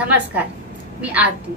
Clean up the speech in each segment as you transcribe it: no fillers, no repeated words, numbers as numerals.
नमस्कार, मी आरती.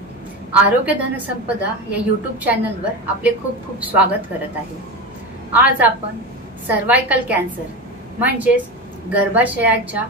आरोग्य धनसंपदा या यूट्यूब चॅनलवर आपले खूप खूप स्वागत करत आहे. आज आपण सर्वायकल कॅन्सर म्हणजेच गर्भाशयाच्या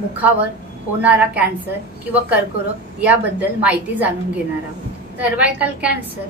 मुखावर होणारा कॅन्सर किंवा कर्करोग याबद्दल माहिती जाणून घेणार आहोत. सर्वायकल कॅन्सर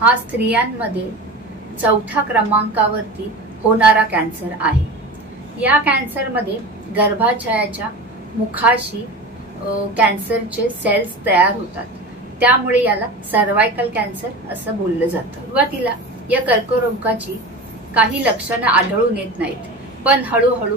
हा स्त्रियांमध्ये 4थ्या क्रमांकावरती होणारा कॅन्सर आहे. या कॅन्सरमध्ये गर्भाशयाच्या मुखाशी कॅन्सरचे सेल्स तयार होतात, त्यामुळे याला सर्वायकल कॅन्सर असं बोललं जातं. सुरुवातीला या कर्करोगाची काही लक्षणं आढळून येत नाहीत, पण हळूहळू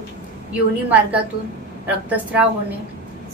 योनी मार्गातून रक्तस्राव होणे,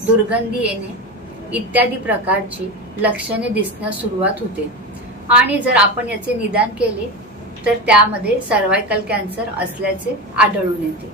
दुर्गंधी येणे इत्यादी प्रकारची लक्षणे दिसण्यास सुरुवात होते आणि जर आपण याचे निदान केले तर त्यामध्ये सर्वायकल कॅन्सर असल्याचे आढळून येते.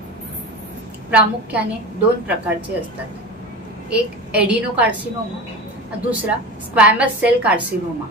प्रामुख्याने 2 प्रकारचे असतात. एक एडिनोकार्सिनोमा, दुसरा स्क्वॅमस सेल कार्सिनोमा.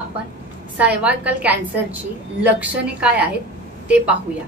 आपण सर्वायकल कॅन्सरची लक्षणे काय आहेत ते पाहूया.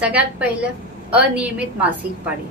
सगळ्यात पहिलं अनियमित मासिक पाळी,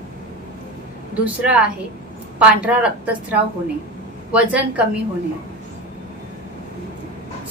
दुसरं आहे पांढरा रक्तस्राव होणे, वजन कमी होणे,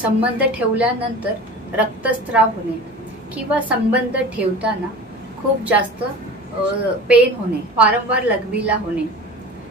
संबंध ठेवल्यानंतर रक्तस्राव होणे किंवा संबंध ठेवताना खूप जास्त पेन होणे, वारंवार लघवीला होणे,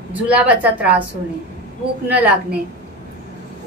जुलाबाचा त्रास होणे, भूक न लागणे,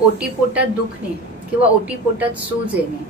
ओटीपोटात दुखणे किंवा ओटीपोटात सूज येणे,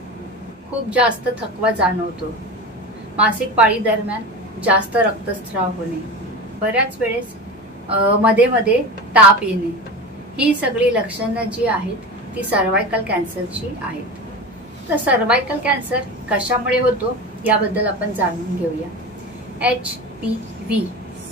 खूप जास्त थकवा जाणवतो, मासिक पाळी दरम्यान जास्त रक्तस्राव होणे, बऱ्याच वेळेस मध्ये मध्ये ताप येणे, ही सगळी लक्षणं जी आहेत ती सर्वायकल कॅन्सरची आहेत. तर सर्वायकल कॅन्सर कशामुळे होतो याबद्दल आपण जाणून घेऊया. HPV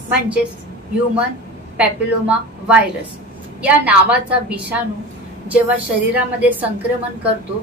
म्हणजेच ह्यूमन पॅपिलोमा व्हायरस या नावाचा विषाणू जेव्हा शरीरामध्ये संक्रमण करतो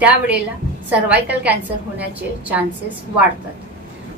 त्यावेळेला सर्वायकल कॅन्सर होण्याचे चान्सेस वाढतात.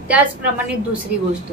त्याचप्रमाणे दुसरी गोष्ट,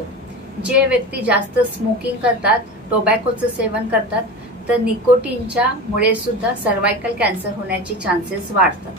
जे व्यक्ती जास्त स्मोकिंग करतात, टोबॅकोचं सेवन करतात, तर निकोटीनच्या मुळे सुद्धा सर्वायकल कॅन्सर होण्याचे चान्सेस वाढतात.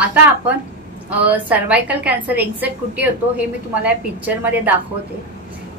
आता आपण सर्वायकल कॅन्सर एक्झॅक्ट कुठे होतो हे मी तुम्हाला या पिक्चर मध्ये दाखवते.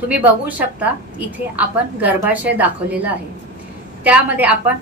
तुम्ही बघू शकता, इथे आपण गर्भाशय दाखवलेला आहे. त्यामध्ये आपण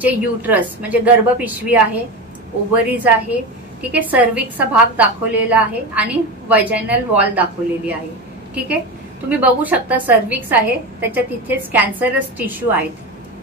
जे युट्रस म्हणजे गर्भपिशवी आहे, ओव्हरीज आहे, ठीक आहे, सर्विक्सचा भाग दाखवलेला आहे आणि वजायनल वॉल दाखवलेली आहे. ठीक आहे, तुम्ही बघू शकता सर्विक्स आहे, त्याच्या तिथेच कॅन्सरस टिश्यू आहेत.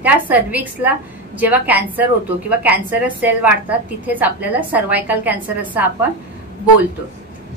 त्या सर्विक्सला जेव्हा कॅन्सर होतो किंवा कॅन्सरस सेल वाढतात तिथेच आपल्याला सर्वायकल कॅन्सर असं आपण बोलतो.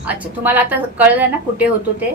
अच्छा, तुम्हाला आता कळलं ना कुठे होतो ते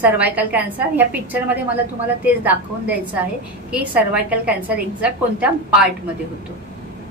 सर्वायकल कॅन्सर. या पिक्चर मध्ये मला तुम्हाला तेच दाखवून द्यायचं आहे की सर्वायकल कॅन्सर एक्झॅक्ट कोणत्या पार्ट मध्ये होतो.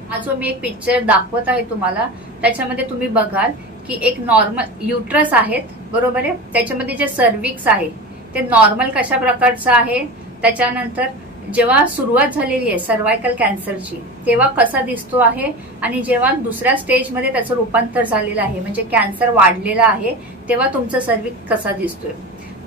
हा जो मी एक पिक्चर दाखवत आहे तुम्हाला, त्याच्यामध्ये तुम्ही बघाल की एक नॉर्मल युट्रस आहेत, बरोबर आहे, त्याच्यामध्ये जे सर्विक्स आहे ते नॉर्मल कशा प्रकारचं आहे, त्याच्यानंतर जेव्हा सुरुवात झालेली आहे सर्वायकल कॅन्सरची तेव्हा कसा दिसतो आहे आणि जेव्हा दुसऱ्या स्टेजमध्ये त्याचं रूपांतर झालेलं आहे म्हणजे कॅन्सर वाढलेला आहे तेव्हा तुमचं सर्विक्स कसा दिसतोय.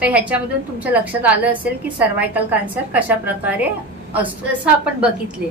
तर ह्याच्यामधून तुमच्या लक्षात आलं असेल की सर्वायकल कॅन्सर कशा प्रकारे असतो. जसं आपण बघितले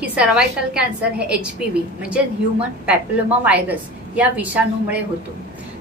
की सर्वायकल कॅन्सर हे HPV म्हणजे ह्यूमन पॅपिलोमा व्हायरस या विषाणूमुळे होतो.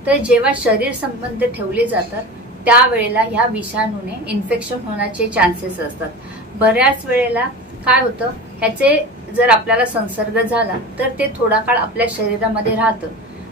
तर जेव्हा शरीर संबंध ठेवले जातात त्यावेळेला ह्या विषाणूने इन्फेक्शन होण्याचे चान्सेस असतात. बऱ्याच वेळेला काय होतं, ह्याचे जर आपल्याला संसर्ग झाला तर ते थोडा काळ आपल्या शरीरामध्ये राहतं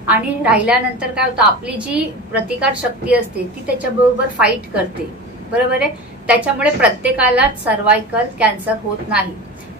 आणि राहिल्यानंतर काय होतं, आपली जी प्रतिकार शक्ती असते ती त्याच्याबरोबर फाईट करते, बरोबर आहे. त्याच्यामुळे प्रत्येकालाच सर्वायकल कॅन्सर होत नाही.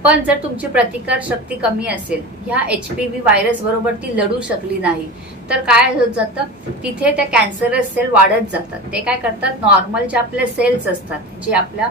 पण जर तुमची प्रतिकार शक्ती कमी असेल, ह्या HPV व्हायरस बरोबर ती लढू शकली नाही, तर काय होत जातं, तिथे त्या कॅन्सरस सेल वाढत जातात. ते काय करतात, नॉर्मल जे आपले सेल्स असतात, जे आपल्या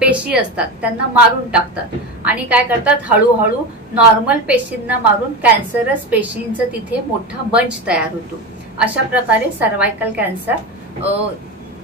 पेशी असतात त्यांना मारून टाकतात आणि काय करतात, हळूहळू नॉर्मल पेशींना मारून कॅन्सरस पेशींचं तिथे मोठा बंच तयार होतो. अशा प्रकारे सर्वायकल कॅन्सर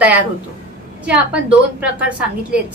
तयार होतो. जे आपण 2 प्रकार सांगितले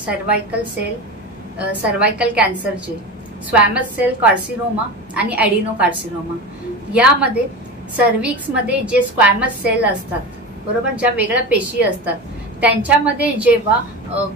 सर्वायकल कॅन्सरचे, स्क्वॅमस सेल कार्सिनोमा आणि एडिनोकार्सिनोमा. यामध्ये सर्विक्स मध्ये जे स्क्वॅमस सेल असतात, बरोबर, ज्या वेगळ्या पेशी असतात त्यांच्यामध्ये जेव्हा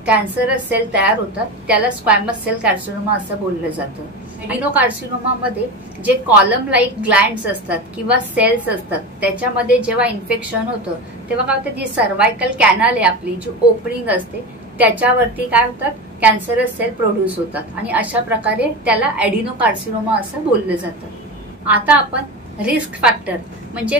कॅन्सरस सेल तयार होतात त्याला स्क्वॅमस सेल कार्सिनोमा असं बोललं जातं. एडिनोकार्सिनोमा मध्ये जे कॉलम लाईक ग्लँड्स असतात किंवा सेल्स असतात त्याच्यामध्ये जेव्हा इन्फेक्शन होतं तेव्हा काय होतं, जी सर्वायकल कॅनल आहे आपली, जी ओपनिंग असते त्याच्यावरती काय होतात, कॅन्सरस सेल प्रोड्यूस होतात आणि अशा प्रकारे त्याला ॲडिनोकार्सिनोमा असं बोललं जातं। आता आपण रिस्क फॅक्टर म्हणजे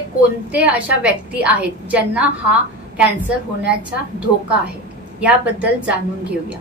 कोणते अशा व्यक्ती आहेत ज्यांना हा कॅन्सर होण्याचा धोका आहे याबद्दल जाणून घेऊया।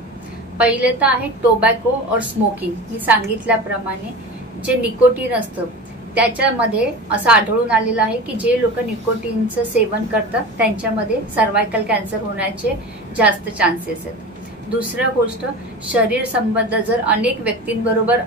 पहिले तर आहे टोबॅको और स्मोकिंग। मी सांगितल्याप्रमाणे जे निकोटीन असतं त्याच्यामध्ये असं आढळून आलेलं आहे की जे लोक निकोटीनचं सेवन करतात त्यांच्यामध्ये सर्वायकल कॅन्सर होण्याचे जास्त चान्सेस आहेत। दुसरी गोष्ट, शरीर संबंध जर अनेक व्यक्तींबरोबर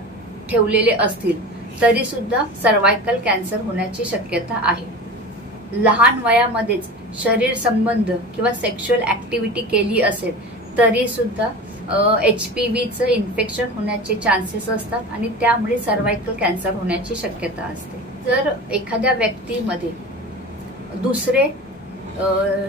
ठेवलेले असतील तरी सुद्धा सर्वायकल कॅन्सर होण्याची शक्यता आहे। लहान वयामध्येच शरीर संबंध किंवा सेक्शुअल ऍक्टिव्हिटी केली असेल तरी सुद्धा HPVचं इन्फेक्शन होण्याचे चान्सेस असतात आणि त्यामुळे सर्वायकल कॅन्सर होण्याची शक्यता असते। जर एखाद्या व्यक्तीमध्ये दुसरे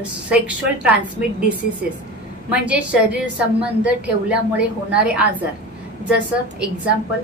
सेक्शुअल ट्रान्समिट डिसीजेस म्हणजे शरीर संबंध ठेवल्यामुळे होणारे आजार, जसं एक्झाम्पल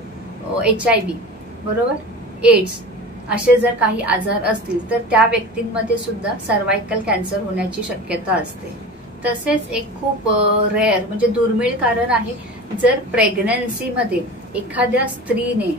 HIV बरोबर, एड्स असे जर काही आजार असतील तर त्या व्यक्तींमध्ये सुद्धा सर्वायकल कॅन्सर होण्याची शक्यता असते। तसेच एक खूप रेअर म्हणजे दुर्मिळ कारण आहे, जर प्रेग्नन्सीमध्ये एखाद्या स्त्रीने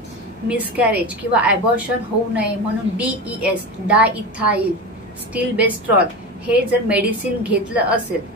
मिसकॅरेज किंवा ॲबॉर्शन होऊ नये म्हणून DES डायइथाइल स्टिल्बेस्ट्रॉल हे जर मेडिसिन घेतलं असेल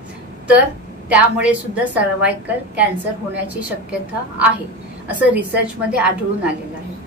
तर त्यामुळे सुद्धा सर्वायकल कॅन्सर होण्याची शक्यता आहे, असं रिसर्चमध्ये आढळून आलेलं आहे।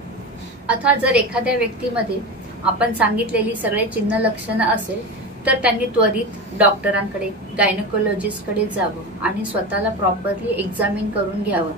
आता जर एखाद्या व्यक्तीमध्ये आपण सांगितलेली सगळे चिन्ह लक्षणं असेल तर त्यांनी त्वरित डॉक्टरांकडे, गायनेकोलॉजिस्टकडे जावं आणि स्वतःला प्रॉपरली एक्झामिन करून घ्यावं।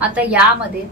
आता यामध्ये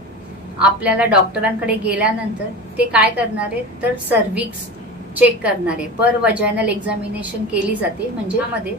आपल्याला डॉक्टरांकडे गेल्यानंतर ते काय करणार आहे तर सर्व्हिक्स चेक करणार आहे। पर वजायनल एक्झामिनेशन केली जाते, म्हणजे यामध्ये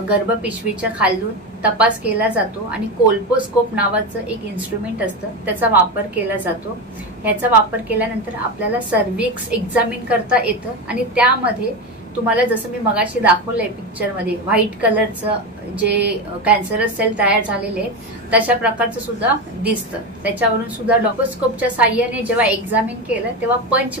गर्भपिशवीच्या खालून तपास केला जातो आणि कोल्पोस्कोप नावाचं एक इन्स्ट्रुमेंट असतं त्याचा वापर केला जातो। ह्याचा वापर केल्यानंतर आपल्याला सर्व्हिक्स एक्झामिन करता येतं आणि त्यामध्ये तुम्हाला जसं मी मगाशी दाखवलंय पिक्चरमध्ये व्हाईट कलरचं जे कॅन्सरस सेल तयार झालेले आहेत तशा प्रकारचं सुद्धा दिसतं। त्याच्यावरून सुद्धा डॉक्टोस्कोपच्या साह्याने जेव्हा एक्झामिन केलं तेव्हा पंच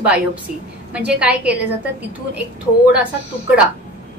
बायोप्सी म्हणजे काय केलं जातं, तिथून एक थोडासा तुकडा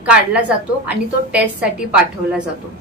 काढला जातो आणि तो टेस्टसाठी पाठवला जातो।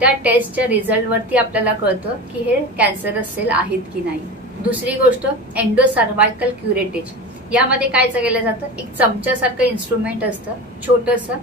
त्या टेस्टच्या रिझल्टवरती आपल्याला कळतं की हे कॅन्सरस सेल आहेत की नाही। दुसरी गोष्ट, एंडोसर्वायकल क्युरेटेज। यामध्ये काय केलं जातं, एक चमच्यासारखं इन्स्ट्रुमेंट असतं छोटंसं,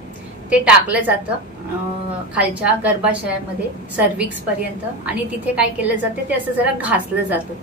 ते टाकलं जातं खालच्या गर्भाशयामध्ये सर्व्हिक्स पर्यंत आणि तिथे काय केलं जाते ते असं जरा घासलं जातं।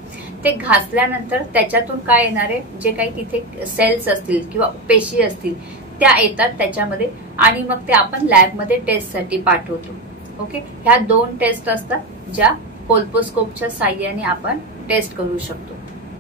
ते घासल्यानंतर त्याच्यातून काय येणार आहे, जे काही तिथे सेल्स असतील किंवा पेशी असतील त्या येतात त्याच्यामध्ये आणि मग ते आपण लॅबमध्ये टेस्टसाठी पाठवतो। ओके, ह्या 2 टेस्ट असतात ज्या कोल्पोस्कोपच्या साह्याने आपण टेस्ट करू शकतो।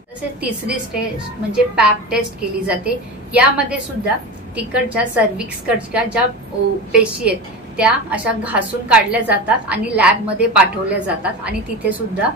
तसेच तिसरी स्टेज म्हणजे पॅप टेस्ट केली जाते। यामध्ये सुद्धा तिकडच्या सर्व्हिक्सकडच्या ज्या पेशी आहेत त्या अशा घासून काढल्या जातात आणि लॅबमध्ये पाठवल्या जातात आणि तिथे सुद्धा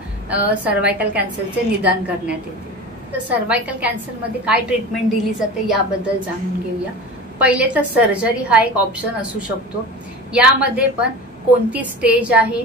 सर्वायकल कॅन्सरचे निदान करण्यात येते। तर सर्वायकल कॅन्सरमध्ये काय ट्रीटमेंट दिली जाते याबद्दल जाणून घेऊया। पहिले तर सर्जरी हा एक ऑप्शन असू शकतो। यामध्ये पण कोणती स्टेज आहे,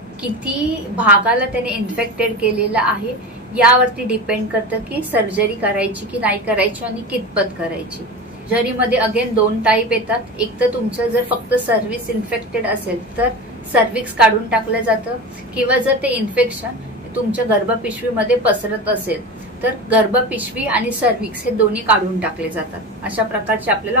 किती भागाला त्याने इन्फेक्टेड केलेलं आहे यावरती डिपेंड करतं की सर्जरी करायची की नाही करायची आणि कितपत करायची। सर्जरीमध्ये अगेन 2 टाईप येतात, एक तर तुमचं जर फक्त सर्व्हिस इन्फेक्टेड असेल तर सर्व्हिक्स काढून टाकलं जातं किंवा जर ते इन्फेक्शन तुमच्या गर्भपिशवीमध्ये पसरत असेल तर गर्भपिशवी आणि सर्व्हिक्स हे दोन्ही काढून टाकले जातात। अशा प्रकारचे आपल्याला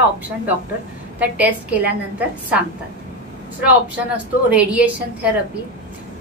ऑप्शन डॉक्टर त्या टेस्ट केल्यानंतर सांगतात। दुसरा ऑप्शन असतो रेडिएशन थेरपी।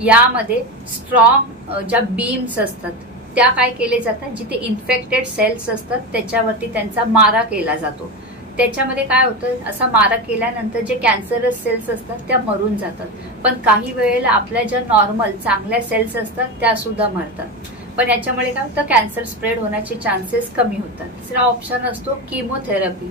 यामध्ये स्ट्रॉंग ज्या बीम्स असतात त्या काय केले जातात, जिथे इन्फेक्टेड सेल्स असतात त्याच्यावरती त्यांचा मारा केला जातो। त्याच्यामध्ये काय होतं, असा मारा केल्यानंतर जे कॅन्सरस सेल्स असतात त्या मरून जातात, पण काही वेळेला आपल्या ज्या नॉर्मल चांगल्या सेल्स असतात त्या सुद्धा मरतात, पण याच्यामुळे काय होतं कॅन्सर स्प्रेड होण्याचे चान्सेस कमी होतात। तिसरा ऑप्शन असतो किमोथेरपी।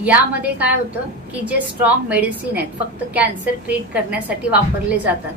यामध्ये काय होतं की जे स्ट्रॉंग मेडिसिन आहेत फक्त कॅन्सर ट्रीट करण्यासाठी वापरले जातात,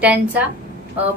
त्यांचा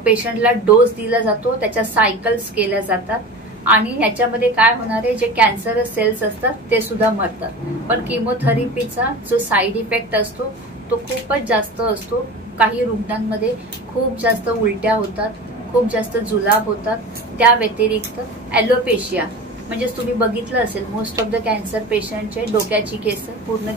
पेशंटला डोस दिला जातो, त्याच्या सायकल्स केल्या जातात आणि याच्यामध्ये काय होणार आहे, जे कॅन्सरस सेल्स असतात ते सुद्धा मरतात। पण किमोथेरपीचा जो साईड इफेक्ट असतो तो खूपच जास्त असतो। काही रुग्णांमध्ये खूप जास्त उलट्या होतात, खूप जास्त जुलाब होतात। त्या व्यतिरिक्त ॲलोपेशिया म्हणजे तुम्ही बघितलं असेल मोस्ट ऑफ द कॅन्सर पेशंटचे डोक्याची केस पूर्ण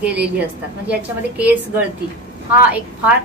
गेलेली असतात, म्हणजे याच्यामध्ये केस गळती हा एक फार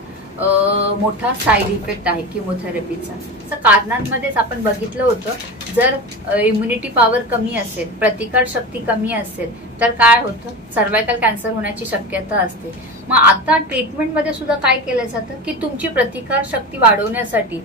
मोठा साईड इफेक्ट आहे किमोथेरपीचा. कारणांमध्येच आपण बघितलं होतं, जर इम्युनिटी पॉवर कमी असेल, प्रतिकार शक्ती कमी असेल तर काय होतं, सर्वायकल कॅन्सर होण्याची शक्यता असते. मग आता ट्रीटमेंटमध्ये सुद्धा काय केलं जातं की तुमची प्रतिकार शक्ती वाढवण्यासाठी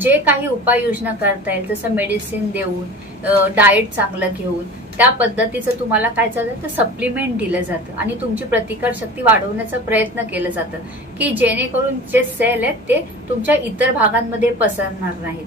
जे काही उपाययोजना करता येईल, जसं मेडिसिन देऊन, डाएट चांगलं घेऊन, त्या पद्धतीचं तुम्हाला काय चालतं तर सप्लिमेंट दिलं जातं आणि तुमची प्रतिकार शक्ती वाढवण्याचा प्रयत्न केलं जातं की जेणेकरून जे सेल आहेत ते तुमच्या इतर भागांमध्ये पसरणार नाहीत.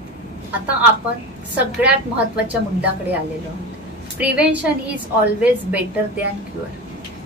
आता आपण सगळ्यात महत्वाच्या मुद्द्याकडे आलेलो आहोत. Prevention is always better than cure.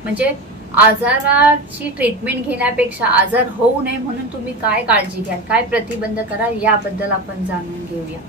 म्हणजे आजाराची ट्रीटमेंट घेण्यापेक्षा आजार होऊ नये म्हणून तुम्ही काय काळजी घ्याल, काय प्रतिबंध कराल, याबद्दल आपण जाणून घेऊया.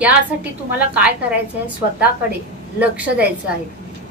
यासाठी तुम्हाला काय करायचं आहे, स्वतःकडे लक्ष द्यायचं आहे.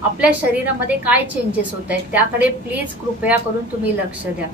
आपल्या शरीरामध्ये काय चेंजेस होत आहेत त्याकडे प्लीज कृपया करून तुम्ही लक्ष द्या.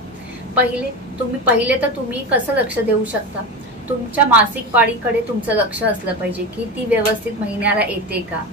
पहिले तर तुम्ही कसं लक्ष देऊ शकता, तुमच्या मासिक पाळीकडे तुमचं लक्ष असलं पाहिजे की ती व्यवस्थित महिन्याला येते का,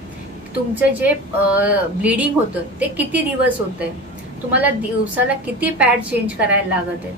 तुमचं जे ब्लिडिंग होतं ते किती दिवस होतंय, तुम्हाला दिवसाला किती पॅड चेंज करायला लागत आहेत.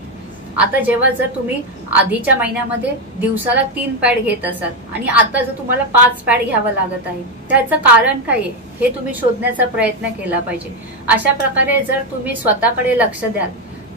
आता जेव्हा जर तुम्ही आधीच्या महिन्यामध्ये दिवसाला 3 पॅड घेत असाल आणि आता जर तुम्हाला 5 पॅड घ्यावं लागत आहे, त्याचं कारण काय आहे हे तुम्ही शोधण्याचा प्रयत्न केला पाहिजे. अशा प्रकारे जर तुम्ही स्वतःकडे लक्ष द्याल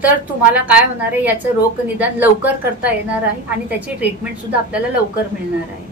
तर तुम्हाला काय होणार आहे, याचं रोग निदान लवकर करता येणार आहे आणि त्याची ट्रीटमेंट सुद्धा आपल्याला लवकर मिळणार आहे.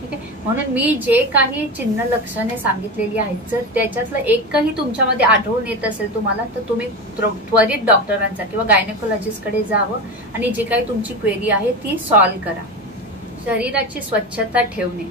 ठीक आहे, म्हणून मी जे काही चिन्ह लक्षणे सांगितलेली आहेत, जर त्याच्यातलं एकही तुमच्यामध्ये आढळून येत असेल तुम्हाला, तर तुम्ही त्वरित डॉक्टरांचा किंवा गायनेकोलॉजिस्टकडे जावं आणि जी काही तुमची क्वेरी आहे ती सॉल्व्ह करा. शरीराची स्वच्छता ठेवणे.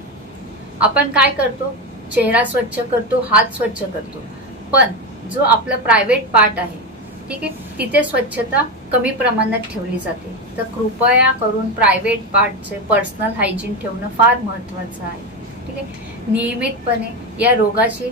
आपण काय करतो, चेहरा स्वच्छ करतो, हात स्वच्छ करतो, पण जो आपला प्रायव्हेट पार्ट आहे, ठीक आहे, तिथे स्वच्छता कमी प्रमाणात ठेवली जाते. तर कृपया करून प्रायव्हेट पार्टचे पर्सनल हायजीन ठेवणं फार महत्वाचं आहे. ठीक आहे, नियमितपणे या रोगाशी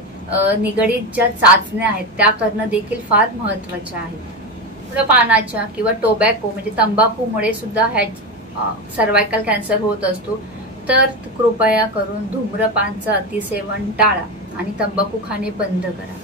निगडीत ज्या चाचण्या आहेत त्या करणं देखील फार महत्वाच्या आहेत. धूम्रपानाच्या किंवा टोबॅको म्हणजे तंबाखूमुळे सुद्धा ह्या सर्वायकल कॅन्सर होत असतो. तर कृपया करून धूम्रपानचं अतिसेवन टाळा आणि तंबाखू खाणे बंद करा.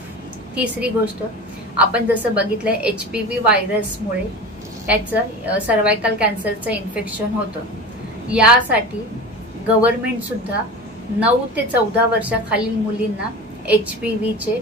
तिसरी गोष्ट, आपण जसं बघितलंय HPV व्हायरसमुळे याचं सर्वायकल कॅन्सरचं इन्फेक्शन होतं. यासाठी गव्हर्नमेंट सुद्धा 9 ते 14 वर्षाखालील मुलींना HPVचे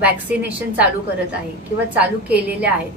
वॅक्सिनेशन चालू करत आहे किंवा चालू केलेले आहेत.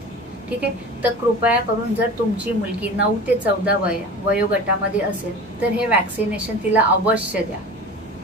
ठीक आहे, तर कृपया करून जर तुमची मुलगी 9 ते 14 वयोगटामध्ये असेल तर हे वॅक्सिनेशन तिला अवश्य द्या.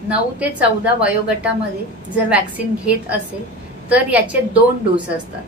9 ते 14 वयोगटामध्ये जर वॅक्सिन घेत असेल तर याचे 2 डोस असतात.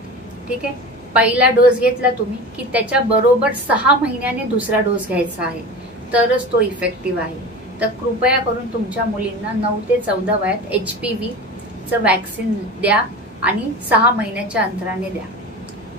ठीक आहे, पहिला डोस घेतला तुम्ही की त्याच्या बरोबर 6 महिन्याने दुसरा डोस घ्यायचा आहे, तरच तो इफेक्टिव्ह आहे. तर कृपया करून तुमच्या मुलींना 9 ते 14 वयात HPVचं वॅक्सिन द्या आणि 6 महिन्याच्या अंतराने द्या.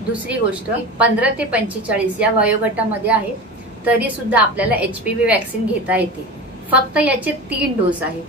दुसरी गोष्ट, 15 ते 45 या वयोगटामध्ये आहे तरी सुद्धा आपल्याला HPV वॅक्सिन घेता येते. फक्त याचे 3 डोस आहेत.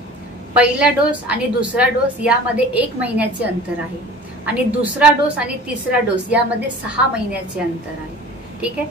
पहिला डोस आणि दुसरा डोस यामध्ये 1 महिन्याचे अंतर आहे आणि दुसरा डोस आणि तिसरा डोस यामध्ये 6 महिन्याचे अंतर आहे. ठीक आहे,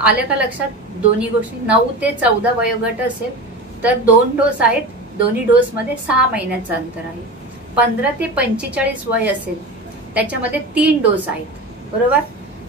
आलं का लक्षात? दोन्ही गोष्टी 9 ते 14 वयोगट असेल तर 2 डोस आहेत, दोन्ही डोस मध्ये 6 महिन्याचं अंतर आहे. 15 ते 45 वय असेल त्याच्यामध्ये 3 डोस आहेत, बरोबर.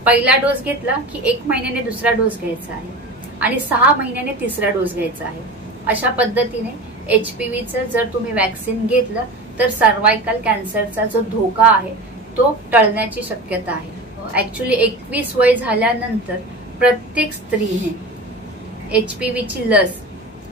पहिला डोस घेतला की 1 महिन्याने दुसरा डोस घ्यायचा आहे आणि 6 महिन्याने तिसरा डोस घ्यायचा आहे. अशा पद्धतीने HPVचं जर तुम्ही वॅक्सिन घेतलं तर सर्वायकल कॅन्सरचा जो धोका आहे तो टळण्याची शक्यता आहे. ऍक्च्युली 21 वय झाल्यानंतर प्रत्येक स्त्रीने HPVची लस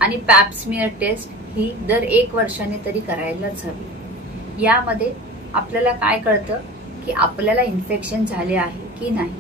आणि पॅप्समियर टेस्ट ही दर 1 वर्षाने तरी करायलाच हवी. यामध्ये आपल्याला काय कळतं की आपल्याला इन्फेक्शन झाले आहे की नाही.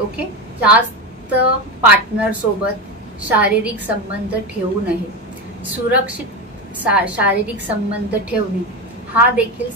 ओके, जास्त पार्टनर सोबत शारीरिक संबंध ठेवू नये. सुरक्षित शारीरिक संबंध ठेवणे हा देखील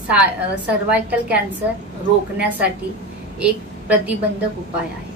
सर्वायकल कॅन्सर रोखण्यासाठी एक प्रतिबंधक उपाय आहे.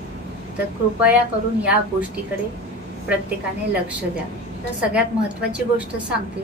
तर कृपया करून या गोष्टीकडे प्रत्येकाने लक्ष द्या. तर सगळ्यात महत्वाची गोष्ट सांगते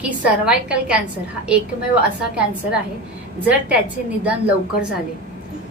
की सर्वायकल कॅन्सर हा एकमेव असा कॅन्सर आहे, जर त्याचे निदान लवकर झाले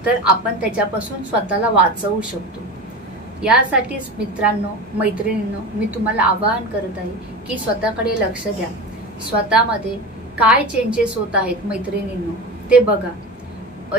तर आपण त्याच्यापासून स्वतःला वाचवू शकतो. यासाठीच मित्रांनो, मैत्रिणींनो, मी तुम्हाला आवाहन करत आहे की स्वतःकडे लक्ष द्या. स्वतःमध्ये काय चेंजेस होत आहेत मैत्रिणींनो ते बघा.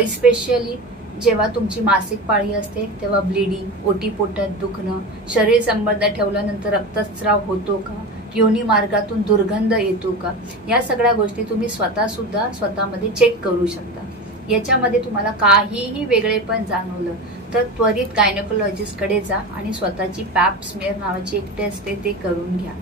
स्पेशली जेव्हा तुमची मासिक पाळी असते तेव्हा ब्लिडिंग, ओटीपोटात दुखणं, शरीर संबंध ठेवल्यानंतर रक्तस्राव होतो का, योनी मार्गातून दुर्गंध येतो का, या सगळ्या गोष्टी तुम्ही सुद्धा स्वतःमध्ये चेक करू शकता. याच्यामध्ये तुम्हाला काहीही वेगळेपण जाणवलं तर त्वरित गायनेकोलॉजिस्ट कडे जा आणि स्वतःची पॅप स्मेअर नावाची एक टेस्ट आहे ते करून घ्या.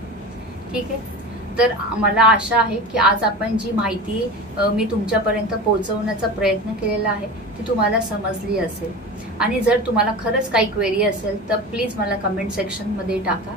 ठीक आहे. तर मला आशा आहे की आज आपण जी माहिती मी तुमच्यापर्यंत पोहोचवण्याचा प्रयत्न केलेला आहे ती तुम्हाला समजली असेल. आणि जर तुम्हाला खरंच काही क्वेरी असेल तर प्लीज मला कमेंट सेक्शनमध्ये टाका.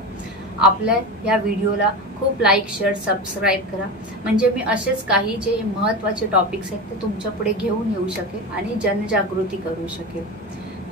आपल्या या व्हिडिओला खूप लाईक, शेअर, सबस्क्राईब करा, म्हणजे मी असेच काही जे महत्त्वाचे टॉपिक्स आहेत ते तुमच्या पुढे घेऊन येऊ शकेल आणि जनजागृती करू शकेल.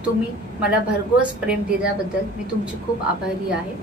तुम्ही मला भरघोस प्रेम दिल्याबद्दल मी तुमची खूप आभारी आहे.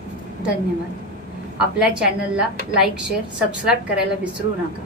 धन्यवाद. आपल्या चॅनलला लाईक, शेअर, सबस्क्राईब करायला विसरू नका.